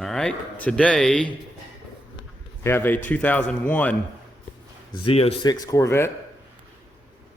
All right, today we have a 2001 Z06 Corvette.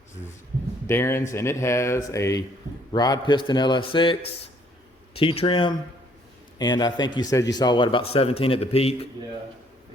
This is Darren's, and it has a rod piston LS6, T-trim, and I think you said you saw, what, about 17 at the peak? Yeah,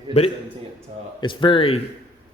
it But hit 17 at the top.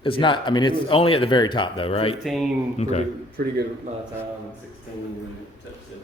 It's not, I mean, it's only at the very top though, right? 15, Okay. pretty good amount of time, 16, 17.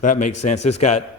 That makes sense. It's got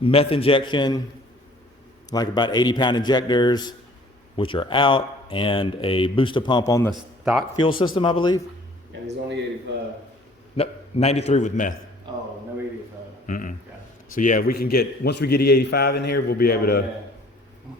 meth injection, like about 80-pound injectors, which are out, and a booster pump on the stock fuel system, I believe. And he's only 85. No, 93 with meth. Oh, no 85. Mm-mm. Gotcha. So yeah, we can get, once we get the 85 in here, we'll be able to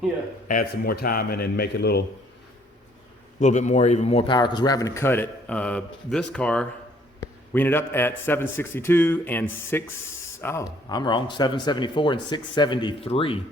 Yeah. add some more time in and make it a little bit more, even more power, because we're having to cut it. This car, we ended up at 762 and 774 and 673.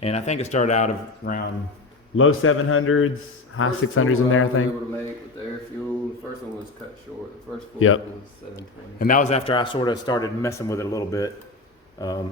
And I think it started out of around low 700s, high 600s in there, I think. Able to make with the air fuel. The first one was cut short. The first full Yep. one was 720. And that was after I sort of started messing with it a little bit. The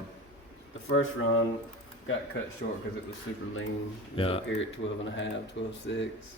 first run got cut short because it was super lean. It was Yeah. up here at 12.5, 12.6.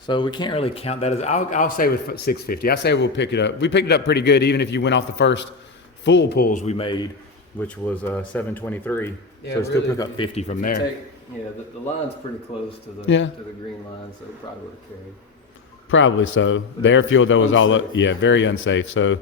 So we can't really count that as, I'll say with 650. I say we'll pick it up. We picked it up pretty good, even if you went off the first full pulls we made, which was 723. Yeah, So still really, pick up 50 from there. The line's pretty close to the green line, so it probably would have carried. Probably so. The air fuel though was all up, yeah, very unsafe. So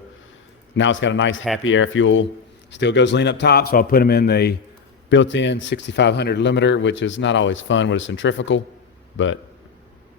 now it's got a nice happy air fuel. Still goes lean up top, so I'll put them in the built-in 6500 limiter, which is not always fun with a centrifugal, but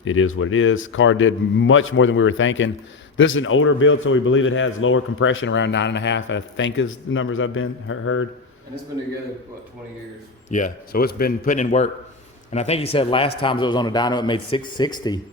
it is what it is. Car did much more than we were thinking. This is an older build, so we believe it has lower compression, around 9.5, I think is the numbers I've been heard. And it's been together, what, 20 years? Yeah, so it's been putting in work. And I think he said last time it was on a dyno, it made 660.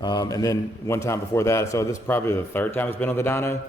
And then one time before that, so this is probably the third time it's been on the dyno,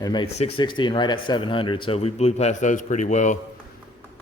and made 660 and right at 700. So we blew past those pretty well.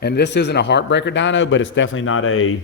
And this isn't a heartbreaker dyno, but it's definitely not a,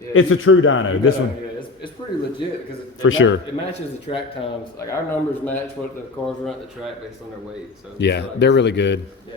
it's a true dyno. This one. Yeah, it's pretty legit because it matches the track times. Like our numbers match what the cars run at the track based on their weight. So Yeah, they're really good. Yeah.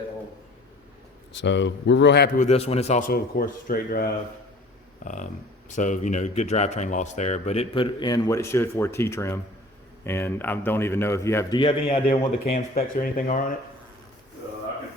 So we're real happy with this one. It's also, of course, straight drive. So, you know, good drivetrain loss there. But it put in what it should for a T-trim. And I don't even know if you have, do you have any idea what the cam specs or anything are on it? I have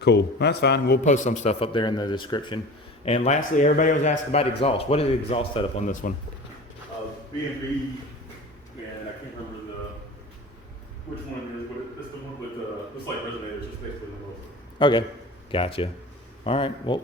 Cool. Well, that's fine. We'll post some stuff up there in the description. And lastly, everybody was asking about exhaust. What is the exhaust setup on this one? B&B, and I can't remember which one it is, but it's the one with it's like resonators, just basically the most. Okay. Gotcha. All right. Well,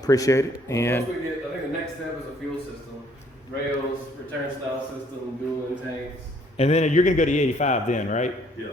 appreciate it. And Once we get, I think the next step is a fuel system. Rails, return style system, dual intakes. then you're going to go to E85 then, right? Yeah.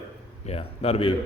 Yeah. That'll be We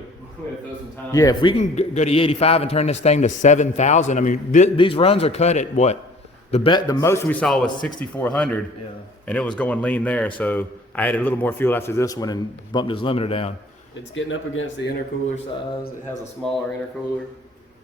have to throw some time. Yeah, if we can go to E85 and turn this thing to 7,000, I mean, these runs are cut at what? The most we saw was 6,400, Yeah. and it was going lean there. So I added a little more fuel after this one and bumped his limiter down. It's getting up against the intercooler size. It has a smaller intercooler.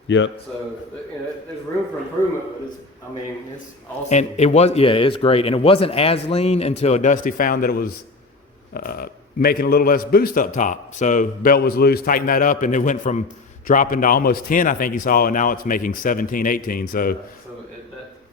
Yep. So, you know, there's room for improvement, but it's awesome. And it was, yeah, it's great. And it wasn't as lean until Dusty found that it was making a little less boost up top. So belt was loose, tightened that up, and it went from dropping to almost 10, I think he saw, and now it's making 17, 18. So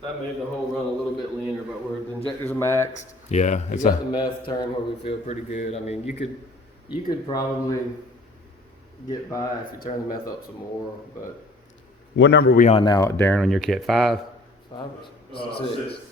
that made the whole run a little bit leaner, but where the injectors are maxed. yeah, We got the meth turn where we feel pretty good. I mean, you could probably get by if you turn the meth up some more, but what number are we on now, Darren, on your kit? 5? 5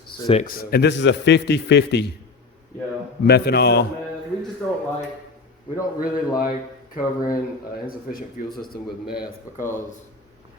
6. So. And this is a 50-50 Yeah. methanol. We don't really like covering insufficient fuel system with meth because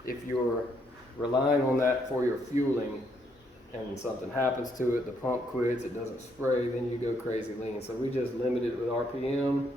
if you're relying on that for your fueling and something happens to it, the pump quits, it doesn't spray, then you go crazy lean. So we just limit it with RPM.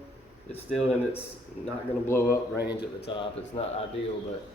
It's still in its not going to blow up range at the top. It's not ideal, but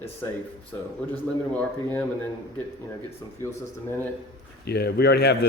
it's safe. So we'll just limit them with RPM and then get some fuel system in it. Yeah, we already have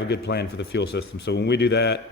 a good plan for the fuel system. So when we do that,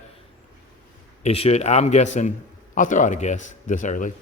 it should, I'm guessing, I'll throw out a guess this early.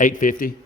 850.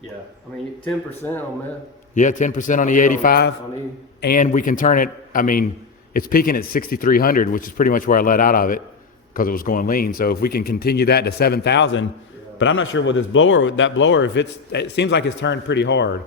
Yeah, I mean 10% on that. Yeah, 10% on the 85. On E. And we can turn it, I mean, it's peaking at 6,300, which is pretty much where I let out of it because it was going lean. So if we can continue that to 7,000, But I'm not sure what this blower, that blower, if it seems like it's turned pretty hard.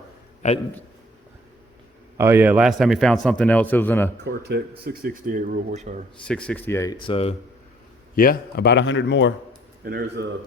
Oh yeah, last time we found something else, it was in a Cortec 668 real horsepower. 668. So yeah, about 100 more. And there's a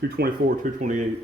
224, 228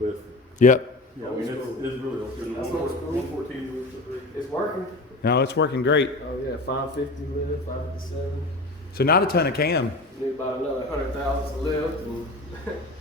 with. Yep. Yeah, I mean, it's really good. That's old school. 114. It's working. No, it's working great. Oh yeah, 550 lift, 557. So not a ton of cam. Need about another 100,000 to lift. And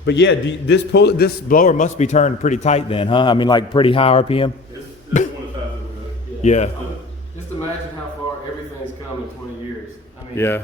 But yeah, this blower must be turned pretty tight then, huh? I mean, like pretty high RPM. It's one of the fastest. Yeah. Just imagine how far everything's come in 20 years. I mean, Yeah.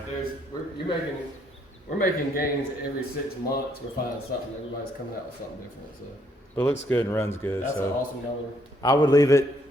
we're making gains every 6 months. We're finding something. Everybody's coming out with something different. So But it looks good and runs good. that's So an awesome number. I would leave it.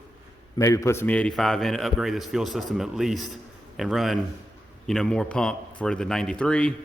Maybe put some E85 in it, upgrade this fuel system at least, and run, more pump for the 93.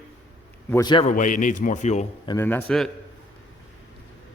Whichever way, it needs more fuel, and then that's it.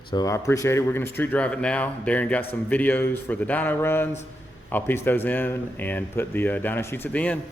So I appreciate it. We're going to street drive it now. Darren got some videos for the dyno runs. I'll piece those in and put the dyno sheets at the end.